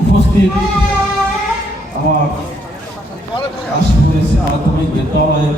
উপস্থিত আমার কাশীপুর প্রাথমিক বিদ্যালয়ের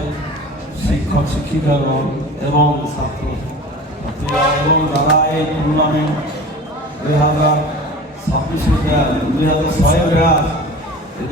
শিক্ষক শিক্ষিকা এবং ছাত্র ছাত্রীরা এবং যারা এই টুর্নামেন্ট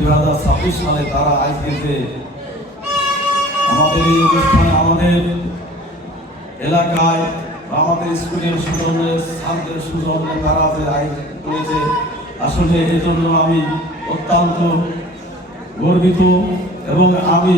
2026 সালে তারা আজকে যে আমাদের এই অনুষ্ঠানে আমাদের এলাকায় আমাদের স্কুলের সুজনের ছাত্রের সুজনের তারা যে আয়োজন করেছে, আসলে এই জন্য আমি অত্যন্ত গর্বিত। এবং আমি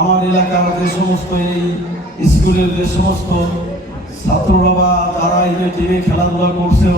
আমার এলাকার যে সমস্ত এই স্কুলের যে সমস্ত ছাত্ররা বা যারা এই যে টিমে খেলাধুলা করছে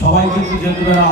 সবাই কিন্তু জিতবে না,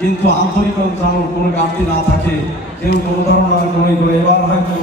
কিন্তু আন্তরিকতার কোনো ঘাটতি না থাকে, কেউ কোনো ধরনের মনে করে এবার হয়তো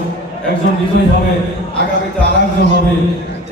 একজন বিজয়ী হবে, আগামীতে আর একজন হবে,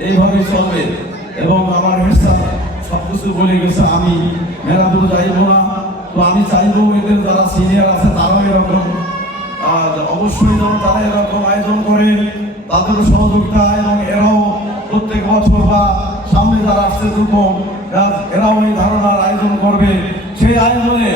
এইভাবেই চলবে। এবং আমার হেডস্যার সব কিছু বলে গেছে, আমি মেলাধুলো যাইব না। তো আমি চাইবো এদের যারা সিনিয়র আছে তারাও এরকম অবশ্যই যেন তারা এরকম আয়োজন করে, তাদেরও সহযোগিতা এবং এরাও প্রত্যেক বছর বা সামনে যারা আসছে দুর্গম এরাও এই ধারণার আয়োজন করবে। সেই আয়োজনে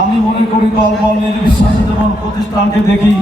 আমি মনে করি দল বল নির্বিশ্বাসে যেমন প্রতিষ্ঠানকে দেখি,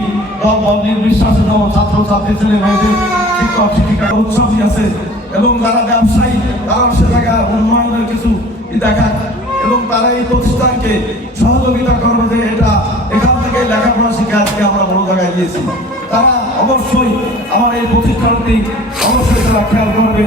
দল বল নির্বিশ্বাসে যেমন ছাত্র ছাত্রী ছেলে মেয়েদের শিক্ষক শিক্ষিকা উৎসবই আছে এবং যারা ব্যবসায়ী তারাও সে জায়গায় উন্নয়নের কিছু দেখায় এবং তারা এই প্রতিষ্ঠানকে সহযোগিতা করবে যে এটা এখান থেকে লেখাপড়া শিখে আজকে আমরা বড় জায়গায় দিয়েছি। তারা অবশ্যই আমার এই প্রতিষ্ঠানটি অবশ্যই তারা খেয়াল করবে।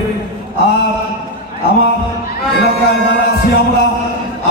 আর আমার এলাকায় যারা আছি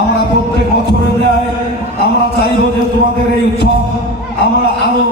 আমরা প্রত্যেক বছরে যাই, আমরা চাইবো যে তোমাদের এই উৎসব আমরা আরো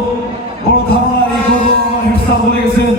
বড় ধারণা এই করবো। আমার হেডস্যার বলে গেছেন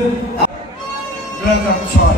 2006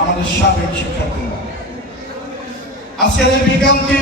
আমাদের সাবেক শিক্ষার্থীরা। আজকের এই বিজ্ঞানটি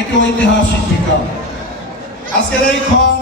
একটি ঐতিহাসিক বিজ্ঞান। আজকের এই ক্ষণ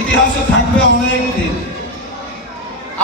ইতিহাসে থাকবে অনেক দিন।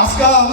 আজকাল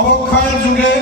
অবক্ষয়ের যুগে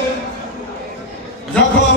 যখন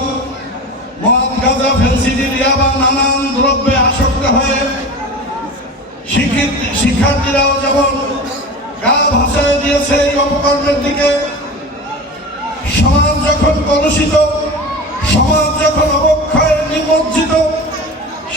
মদ গাঁজা ফেন্সিডিল ইয়াবা নানান দ্রব্যে আসক্ত হয়ে শিক্ষার্থীরাও যেমন গা ভাসায় দিয়েছে এই অপকর্মের দিকে, সমাজ যখন কলুষিত, সমাজ যখন অবক্ষয়ে নিমজ্জিত,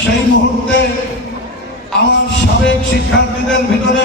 সেই মুহূর্তে আমার সাবেক শিক্ষার্থীদের ভিতরে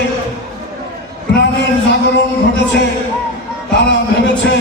প্রাণের জাগরণ ঘটেছে। তারা ভেবেছে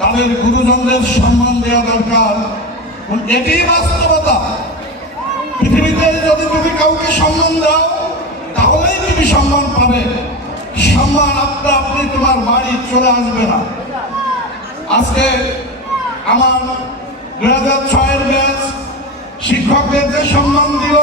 তাদের গুরুজনদের সম্মান দেওয়া দরকার। এটি বাস্তবতা। পৃথিবীতে যদি তুমি কাউকে সম্মান দাও তাহলেই তুমি সম্মান পাবে। সম্মান আপনি তোমার বাড়ি চলে আসবে না। আজকে আমার 2006 ব্যাচ শিক্ষকদের যে সম্মান দিল,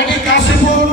এটি কাশীপুর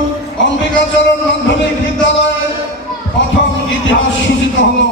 অম্বিকাচরণ মাধ্যমিক বিদ্যালয়ের প্রথম ইতিহাস সূচিত হলো।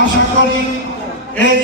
আশা করি এই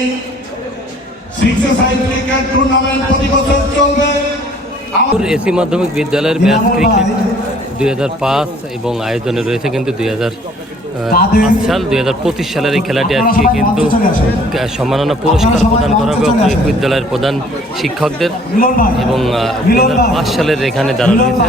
6-a-side ক্রিকেট টুর্নামেন্ট প্রতি বছর চলবে। এসি মাধ্যমিক বিদ্যালয়ের ব্যাচ ক্রিকেট 2005 এবং আয়োজনে রয়েছে কিন্তু 2008 সাল 2025 সালের এই খেলাটি আজকে কিন্তু সম্মাননা পুরস্কার প্রদান করা হবে বিদ্যালয়ের প্রধান শিক্ষকদের এবং 2005 সালের এখানে যারা রয়েছে।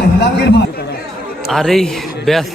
আর এই ব্যাচ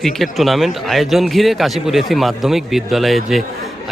ক্রিকেট টুর্নামেন্ট আয়োজন ঘিরে কাশীপুর এসি মাধ্যমিক বিদ্যালয়ে যে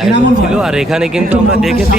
আয়োজন ছিল। আর এখানে কিন্তু আমরা দেখেছি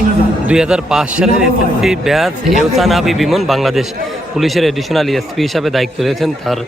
2005 সালের এসএসসি ব্যাচ এহসান হাবিব ইমন বাংলাদেশ পুলিশের এডিশনাল এসপি হিসাবে দায়িত্ব রয়েছেন। তার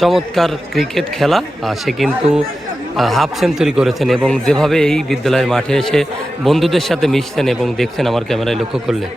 চমৎকার ক্রিকেট খেলা, সে কিন্তু হাফ সেঞ্চুরি করেছেন এবং যেভাবে এই বিদ্যালয়ের মাঠে এসে বন্ধুদের সাথে মিশছেন এবং দেখছেন আমার ক্যামেরায় লক্ষ্য করলে।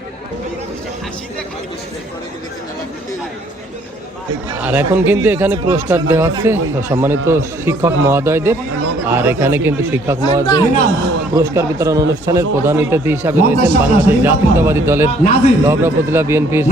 আর এখন কিন্তু এখানে পুরস্কার দেওয়া হচ্ছে সম্মানিত শিক্ষক মহোদয়দের। আর এখানে কিন্তু শিক্ষক মহোদয় পুরস্কার বিতরণ অনুষ্ঠানের প্রধান অতিথি হিসাবে রয়েছেন বাংলাদেশ জাতীয়তাবাদী দলের নওগাঁ উপজেলা বিএনপির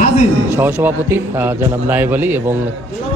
সহসভাপতি জনাব নায়েব আলী এবং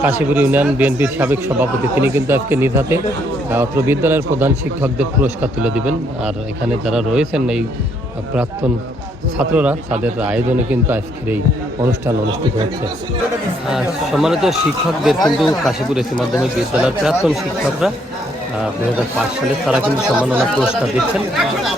কাশীপুর ইউনিয়ন বিএনপির সাবেক সভাপতি। তিনি কিন্তু আজকে নিজ হাতে অত্র বিদ্যালয়ের প্রধান শিক্ষকদের পুরস্কার তুলে দিবেন। আর এখানে যারা রয়েছেন এই প্রাক্তন ছাত্ররা, তাদের আয়োজনে কিন্তু আজকের এই অনুষ্ঠান অনুষ্ঠিত হচ্ছে। সম্মানিত শিক্ষকদের কিন্তু কাশীপুর এসি মাধ্যমিক বিদ্যালয়ের প্রাক্তন শিক্ষকরা 2005 সালে তারা কিন্তু সম্মাননা পুরস্কার দিচ্ছেন,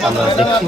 আমরা দেখছি।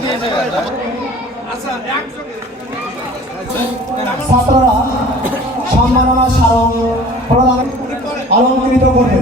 ছাত্ররা সম্মাননা স্মারক প্রদান অলঙ্কৃত করবে,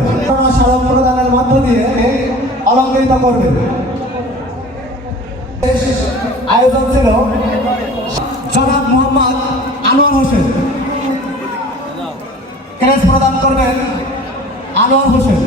স্মারক প্রদানের মধ্য দিয়ে অলঙ্কৃত করবে। আয়োজন ছিল জনাব মোহাম্মদ আনোয়ার হোসেন।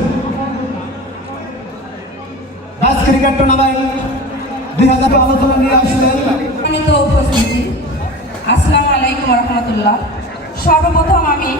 ব্যাস ক্রিকেট টুর্নামেন্ট 2000 আলোচনা নিয়ে আসলেন। সম্মানিত উপস্থিতি, আসসালামু আলাইকুম রহমতুল্লাহ। সর্বপ্রথম আমি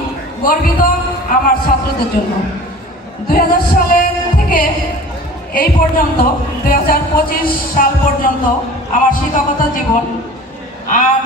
গর্বিত আমার ছাত্রদের জন্য। 2000 সালের থেকে এই পর্যন্ত 2025 সাল পর্যন্ত আমার শিক্ষকতা জীবন। আর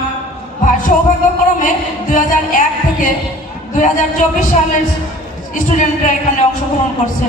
সৌভাগ্যক্রমে 2001 থেকে 2024 সালের স্টুডেন্টরা এখানে অংশগ্রহণ করছে।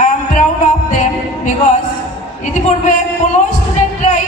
I am proud of them because ইতিপূর্বে কোনো স্টুডেন্টরাই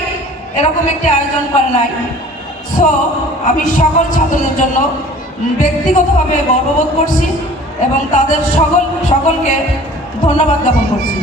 এরকম একটি আয়োজন করে নাই। সো আমি সকল ছাত্রদের জন্য ব্যক্তিগতভাবে গর্ববোধ করছি এবং তাদের সকলকে ধন্যবাদ জ্ঞাপন করছি।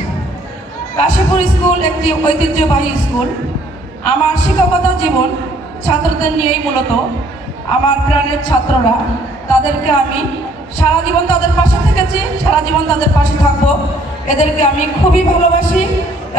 কাশীপুর স্কুল একটি ঐতিহ্যবাহী স্কুল। আমার শিক্ষকতা জীবন ছাত্রদের নিয়েই মূলত। আমার প্রাণের ছাত্ররা, তাদেরকে আমি সারা জীবন তাদের পাশে থেকেছি, সারা জীবন তাদের পাশে থাকবো। এদেরকে আমি খুবই ভালোবাসি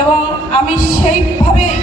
এবং আমি সেইভাবেই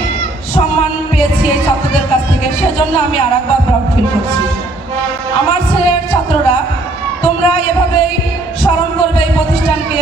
সম্মান পেয়েছি এই ছাত্রদের কাছ থেকে। সেজন্য আমি আর একবার প্রাউড ফিল করছি। আমার ছেলের ছাত্ররা, তোমরা এভাবেই স্মরণ করবে এই প্রতিষ্ঠানকে,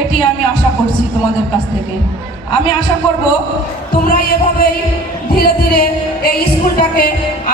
এটি আমি আশা করছি তোমাদের কাছ থেকে। আমি আশা করব তোমরা এভাবেই ধীরে ধীরে এই স্কুলটাকে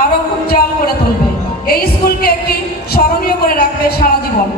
আরও উজ্জ্বল করে তুলবে, এই স্কুলকে একটি স্মরণীয় করে রাখবে সারা জীবন।